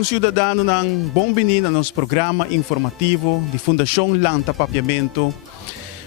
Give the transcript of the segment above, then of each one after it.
Bom cidadão ng bom-vindo ao nosso programa informativo de Fundação Lanta Papiamento.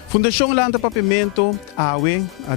Fundação Lanta Papiamento a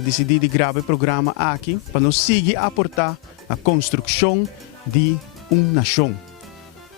decidido gravar o programa aqui para nos seguir a aportar a construção de uma nação.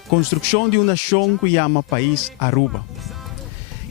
Construção de uma nação que chama País Aruba.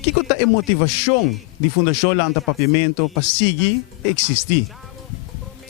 Que é a motivação de Fundação Lanta Papiamento para seguir existir?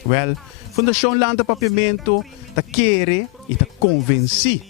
Well, Fundação Lanta Papiamento ta quer e ta convencer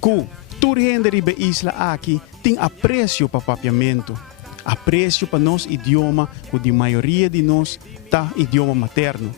que toda gente da isla aqui tem apreço para papiamento, apreço para nosso idioma, que a maioria de nós tá idioma materno.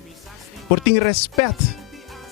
Por tem respeito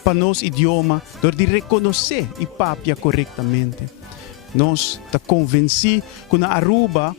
para nosso idioma, de reconhecer e papia corretamente. Nós ta convencer que na Aruba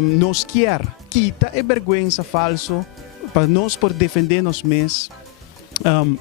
nós quer quita a vergonha falso para nós por defender nós mesmos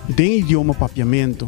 de idioma papiamento.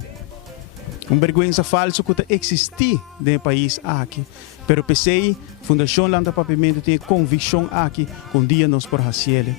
Vergonha falso que existe no país aqui. Pero pensei, Fundação Lanta Papiamento tem convicção aqui que dia nós por fazer.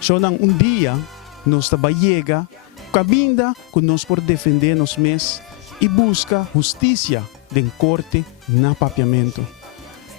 Só dia nós trabalhamos, caminha que nós por defender nós mesmos e busca justiça de corte na papiamento.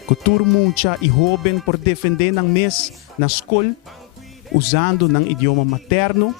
Que turmucha e jovem por defender nang mes na escola usando ng idioma materno,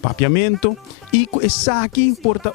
papiamento, e essa aqui porta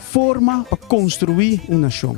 forma para construir uma nação.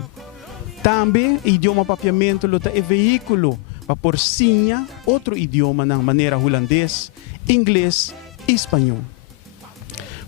Também o idioma papiamento é veículo para por sinha outro idioma na maneira holandês, inglês e espanhol.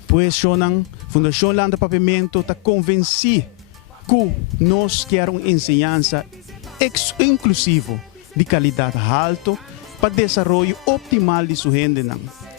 Pois a Fundação Lanta Papiamento está convencida que nós queremos uma ensinança inclusiva de qualidade alta para o desenvolvimento optimal de sua gente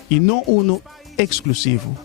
e não exclusivo.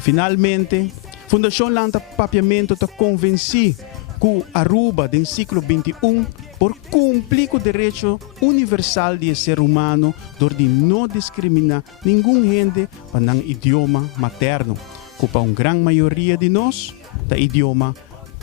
Finalmente, Fundação Lanta Papiamento está convencida que Aruba do século XXI por cumprir com o direito universal de ser humano de não discriminar nenhuma gente para o idioma materno, que para uma grande maioria de nós é idioma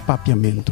papiamento.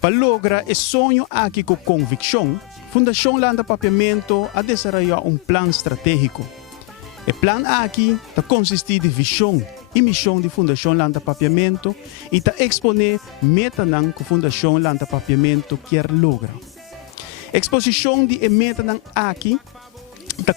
Para lograr esse sonho aqui com convicção, Fundação Lanta Papiamento a desenvolver um plano estratégico. O plano aqui consiste de visão e missão de Fundação Lanta Papiamento e exponer meta que a Fundação Lanta Papiamento quer lograr. A exposição de meta aqui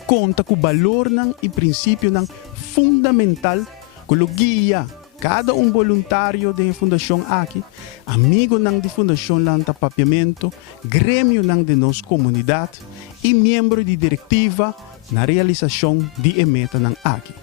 conta com o valor e princípio fundamental que o guia cada voluntário da Fundação aqui, amigo de Fundação Lanta Papiamento, grêmio de nossa comunidade e membro de diretiva na realização de meta aqui.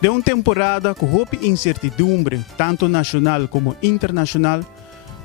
De uma temporada com incertidumbre, tanto nacional como internacional,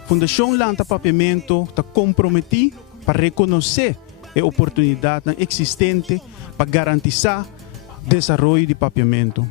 Fundação Lanta Papiamento está comprometida para reconhecer a oportunidade existente para garantir o desenvolvimento de papiamento.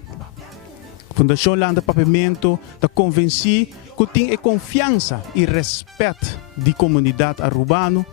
Fundação Lanta Papiamento está convencida que tem confiança e respeito da comunidade arubana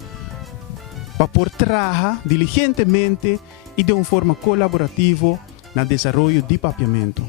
para por trabalhar diligentemente e de uma forma colaborativa no desenvolvimento de papiamento.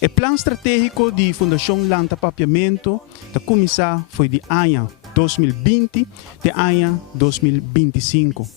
O plano estratégico de Fundação Lanta Papiamento está começado foi de ano 2020 de ano 2025.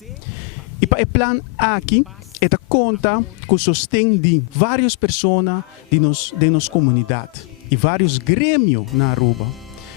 E para o plano aqui, esta conta com o sustento de várias pessoas de nossa comunidade e vários grêmios na Aruba.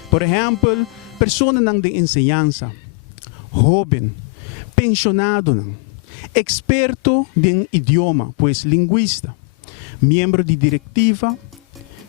Por exemplo, pessoas de ensinança, jovem, pensionado, experto em idioma, pois linguista, membro de diretiva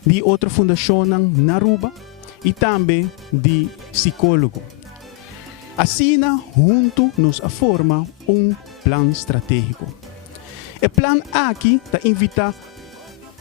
de outra fundação na Aruba e também de psicólogo. Assim, junto nos forma plano estratégico. O plano aqui está invita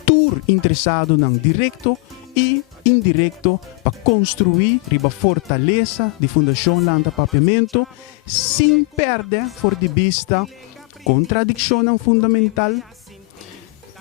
todos interessados no direto e indireto para construir a fortaleza de Fundação Lanta Papiamento sem perder fora de vista a contradição fundamental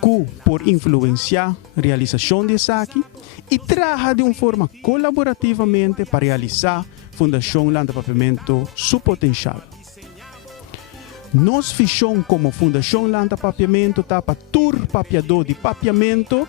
que por influenciar a realização desse aqui e trabalhar de uma forma colaborativamente para realizar Fundação Lanta Papiamento seu potencial. Nossa visão como Fundação Lanta Papiamento está para todo papiador de papiamento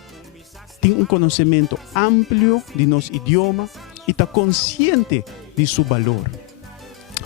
tem conhecimento amplo de nosso idioma e está consciente de seu valor.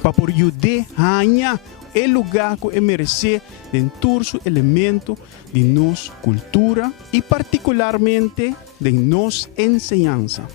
Para por ajudar o lugar que merece dentro do elemento de nossa cultura e particularmente de nossa ensinança.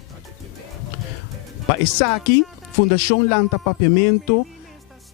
Pa isaki, Fundação Lanta Papiamento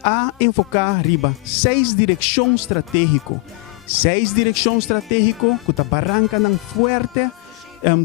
a enfocar riba 6 direção estratégico. 6 direção estratégico que ta barranca ng fuerte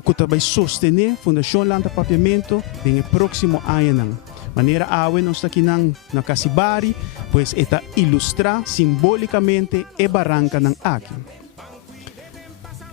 que ta vai sostener Fundação Lanta Papiamento no próximo ano. Maneira awe nos aqui na Casibari, pois eta ilustra simbolicamente e barranca ng aqui.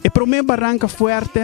E prome barranca fuerte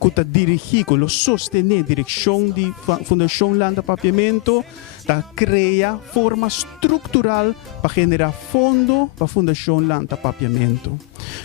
que ta dirigir, que lo sostener direção de Fundação Lanta Papiamento, ta crea forma estrutural para generar fundo para Fundação Lanta Papiamento.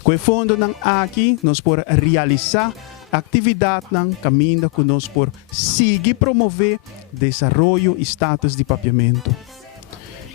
Com o fundo ng aqui, nós por realizar atividade ng caminho que nós por seguir promover desenvolvimento e status de papiamento.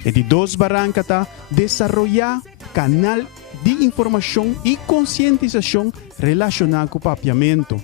E de dois barrancas tá desenvolver canal de informação e conscientização relacionado com o papiamento.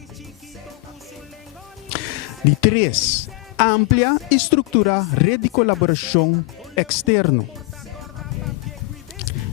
De 3, amplia e estruturar rede de colaboração externo.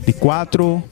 De 4,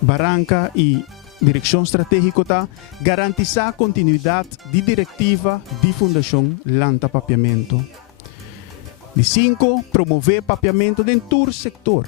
barranca e direção estratégica tá garantizar a continuidade de diretiva de Fundação Lanta Papiamento. De 5, promover papiamento dentro do sector.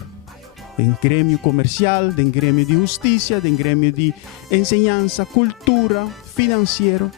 Em grêmio comercial, em grêmio de justiça, em grêmio de ensinança, cultura, financeiro.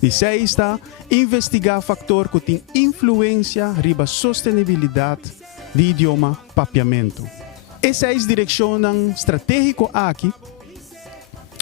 De 6, está investigar fator que tem influência riba sustentabilidade de idioma papiamento. E 6, direção estratégico aqui,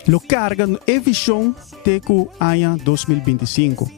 lo carga e visão de que ano 2025.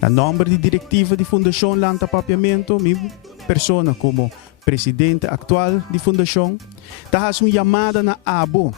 A número de diretiva de Fundação Lanta Papiamento, minha persona como presidente atual de Fundação, está uma chamada na ABO,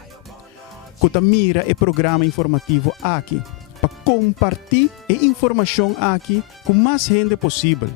que mira o programa informativo aqui, para compartilhar a informação aqui com mais gente possível.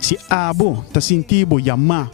Se a ABO está sentindo chamar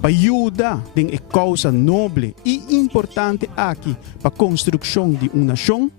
para ajudar em a causa nobre e importante aqui para a construção de uma nação,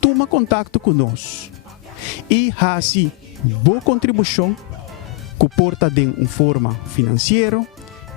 toma contato conosco e faça boa contribuição que porta de uma forma financeira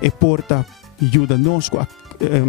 e porta ajuda-nos com a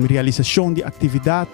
realização de atividade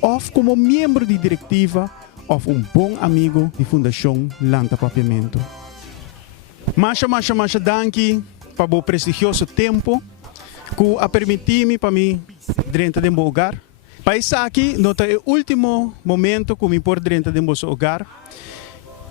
ou como membro de diretiva ou bom amigo de Fundação Lanta Papiamento. Masha danke para o prestigioso tempo que a permitir-me para mim dentro do meu lugar. Para isso aqui, no é o último momento que me pôr dentro do meu lugar.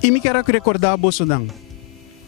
E me quero recordar você não.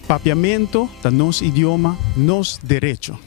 Papiamento, da nosso idioma, nos direito.